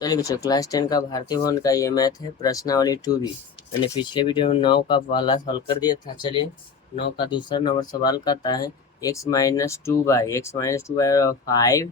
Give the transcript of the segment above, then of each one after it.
चलिए बच्चों, क्लास 10 का भारतीय भवन का ये मैथ है प्रश्नावली 2B। मैंने पिछले वीडियो में 9 का वाला हल कर दिया था। चलिए 9 का दूसरा नंबर सवाल करता है x माइनस टू बाई 5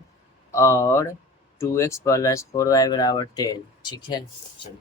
और 2x प्लस 4y बराबर 10। ठीक है, चलिए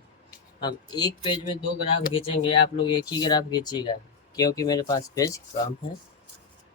हम एक पेज में दो ग्राफ खींचेंगे, आप लोग एक ही ग्राफ खींचिएगा क्योंकि मेरे पास पेज कम है।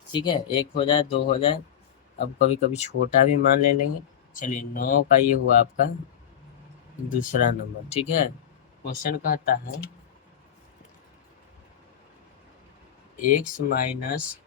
ठीक है, एक हो जाए, दो हो जाए, अब कभी कभी छोटा भी मान ले लेंगे। चलिए 9 का ये हुआ आपका दूसरा नंबर। ठीक है, क्वेश्चन कहता है x माइनस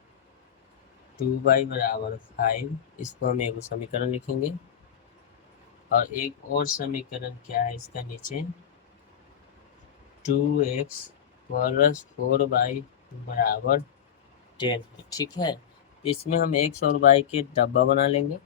टू बाई बराबर 5। इसको हम एक समीकरण लिखेंगे और एक और समीकरण क्या है इसका नीचे 2x प्लस 4y बराबर 10 है। ठीक है, इसमें हम x और y के डब्बा बना लेंगे,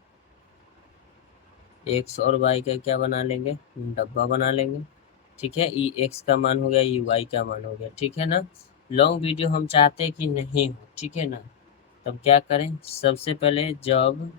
x और y का क्या बना लेंगे, डब्बा बना लेंगे। ठीक है, ई एक्स का मान हो गया, ई वाई का मान हो गया। ठीक है ना, लॉन्ग वीडियो हम चाहते हैं कि नहीं हो। ठीक है ना, तब क्या करें, सबसे पहले जब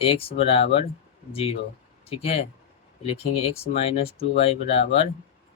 x बराबर 0, ठीक है, लिखेंगे x माइनस टू वाई बराबर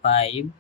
5,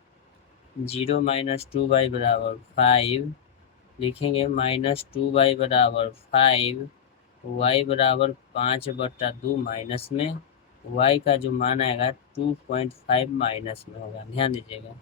0 माइनस टू वाई बराबर 5, लिखेंगे माइनस टू वाई बराबर 5, y बराबर 5/2 माइनस में y का जो मान आएगा 2.5 माइनस में होगा, ध्यान दीजिएगा।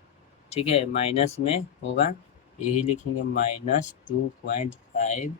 ठीक है, माइनस में होगा, यही लिखेंगे -2.5,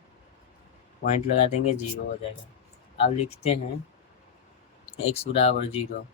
पॉइंट लगा देंगे, 0 हो जाएगा। अब लिखते हैं x बराबर 0,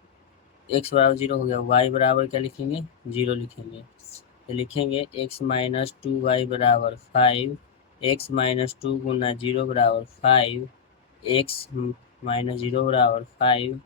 x बराबर 0 हो गया, y बराबर क्या लिखेंगे, 0 लिखेंगे। तो लिखेंगे x माइनस टू वाई बराबर 5, x माइनस टू गुना 0 बराबर 5, x माइनस 0 बराबर 5,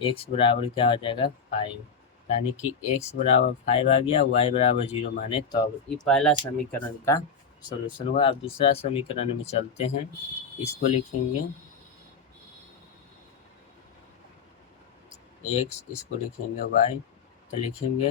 x बराबर क्या हो जाएगा 5, यानी कि x बराबर 5 आ गया, y बराबर 0 माने तब। ये पहला समीकरण का सॉल्यूशन हुआ। अब दूसरा समीकरण में चलते हैं, इसको लिखेंगे x, इसको लिखेंगे y। तो लिखेंगे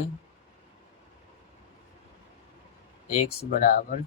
x बराबर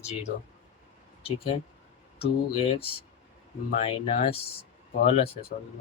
0। ठीक है, 2x माइनस प्लस है, सॉरी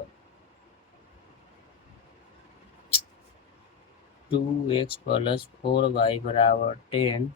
2x प्लस 4y बराबर 10,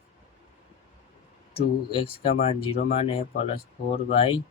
2x का मान 0 माने है, प्लस 4y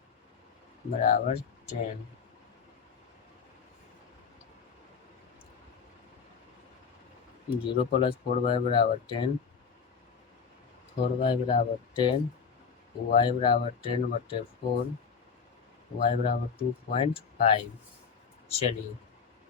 बराबर 10। 0 प्लस 4y बराबर 10, 4y बराबर 10, y बराबर 10/4, y बराबर 2.5। चलिए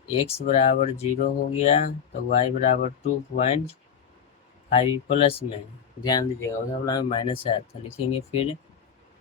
x बराबर 0 हो गया तो y बराबर 2.5 प्लस में, ध्यान दीजिएगा उधर वाला में माइनस आया था, लिखेंगे फिर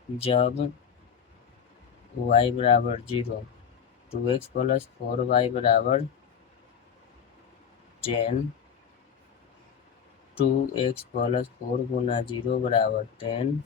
जब y बराबर 0, 2x प्लस 4y बराबर 10, 2x प्लस 4 गुना 0 बराबर 10,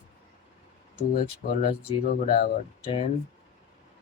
2x प्लस 0 बराबर 10,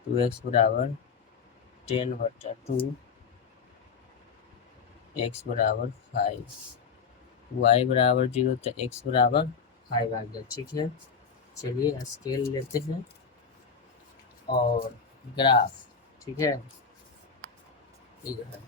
2x बराबर 10/2, x बराबर 5, y बराबर 0 तो x बराबर 5 आ गया। ठीक है, चलिए स्केल लेते हैं और ग्राफ। ठीक है, ये है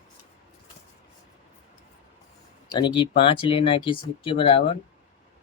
यानी कि 5 लेना है, किस के बराबर,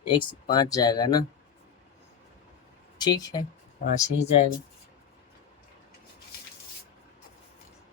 x 5 जाएगा ना। ठीक है, 5 ही जाएगा।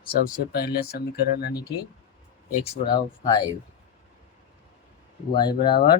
सबसे पहले समीकरण यानी कि x बराबर 5, y बराबर,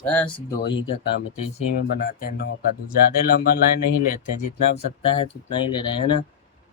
बस दो ही का काम है तो इसी में बनाते हैं 9 का 2। ज़्यादा लंबा लाइन नहीं लेते हैं, जितना आवश्यकता है उतना ही ले रहे हैं ना।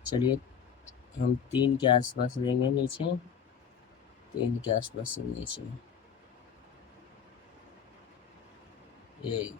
चलिए हम 3 के आसपास लेंगे नीचे, 3 के आसपास नीचे, ये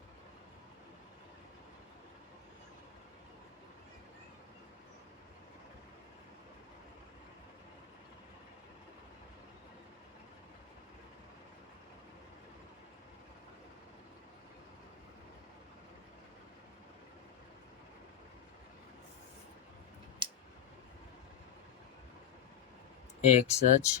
एक्स अक्ष,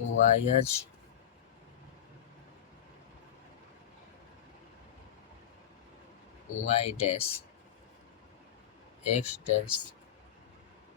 वाई अक्ष, वाई डैश, एक्स डैश,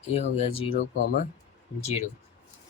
ये हो गया 0,0।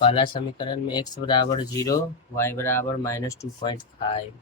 पहला समीकरण में x बराबर 0, y बराबर -2.5,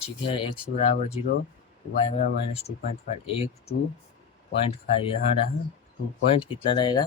ठीक है। x बराबर 0, y बराबर -2.5, 2.5 यहाँ रहा, 2 पॉइंट कितना रहेगा,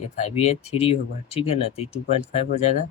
ये 5, ये 3 होगा, ठीक है ना, तो 2.5 हो जाएगा।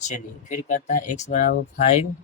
चलिए फिर कहता है x बराबर 5,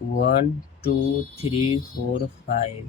1 2 3 4 5,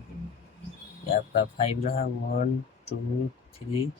ये आपका 5 रहा, 1 2 3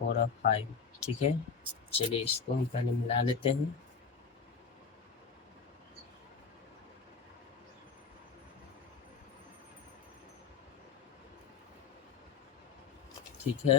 4 और 5, ठीक है। चलिए इसको हम पहले मिला लेते हैं। ठीक है,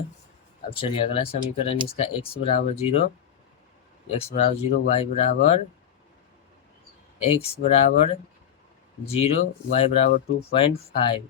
अब चलिए अगला समीकरण इसका x बराबर 0, y बराबर, x बराबर 0, y बराबर 2.5,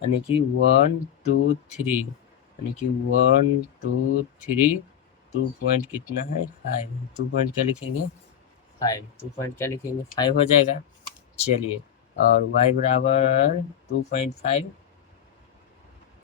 यानी कि 1 2 3, यानी कि 1 2 3, 2 पॉइंट कितना है, 5, 2 पॉइंट क्या लिखेंगे, 5, 2 पॉइंट क्या लिखेंगे, 5 हो जाएगा। चलिए और y बराबर 2.5,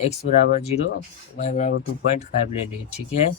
x बराबर 0, y बराबर 2.5 ले लिए, ठीक है।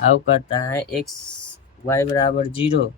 अब कहता है y बराबर 0,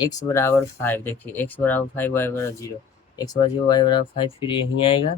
x बराबर 5, देखिए x बराबर 5, y बराबर 0, x बराबर 0, y बराबर 5, फिर यहीं आएगा,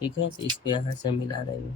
ठीक है। तो इसको यहाँ से मिला देंगे।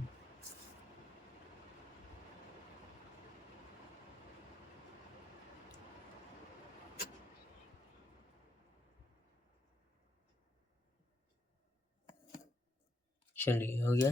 चलिए हो गया।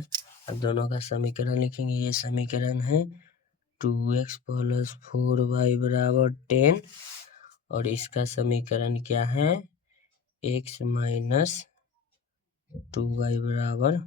अब दोनों का समीकरण लिखेंगे, ये समीकरण है 2x + 4y बराबर 10, और इसका समीकरण क्या है, x - 2y बराबर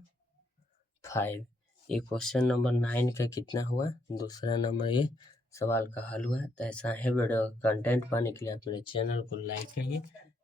5। ये क्वेश्चन नंबर 9 का कितना हुआ, दूसरा नंबर ये सवाल का हल हुआ। तो ऐसा है वीडियो कंटेंट पाने के लिए आप मेरे चैनल को लाइक करिए,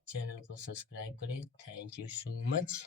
चैनल को सब्सक्राइब करिए। Thank you so much.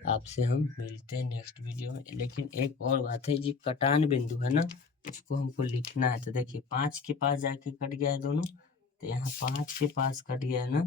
आपसे हम मिलते हैं नेक्स्ट वीडियो में। लेकिन एक और बात है, जी कटान बिंदु है ना, इसको हमको लिखना है। तो देखिए 5 के पास जाके कट गया है दोनों, तो यहाँ 5 के पास कट गया है ना,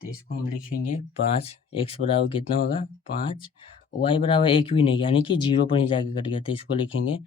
तो इसको हम लिखेंगे 5, x बराबर कितना होगा 5, y बराबर 1 भी नहीं, यानी कि 0 पर ही जाके कट गया, तो इसको लिखेंगे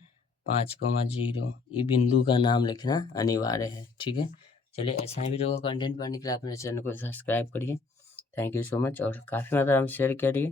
5,0। ये बिंदु का नाम लिखना अनिवार्य है, ठीक है। चलिए ऐसा ही वीडियो का कंटेंट पाने के लिए अपने चैनल को सब्सक्राइब करिए। थैंक यू सो मच, और काफ़ी मात्रा में शेयर करिए।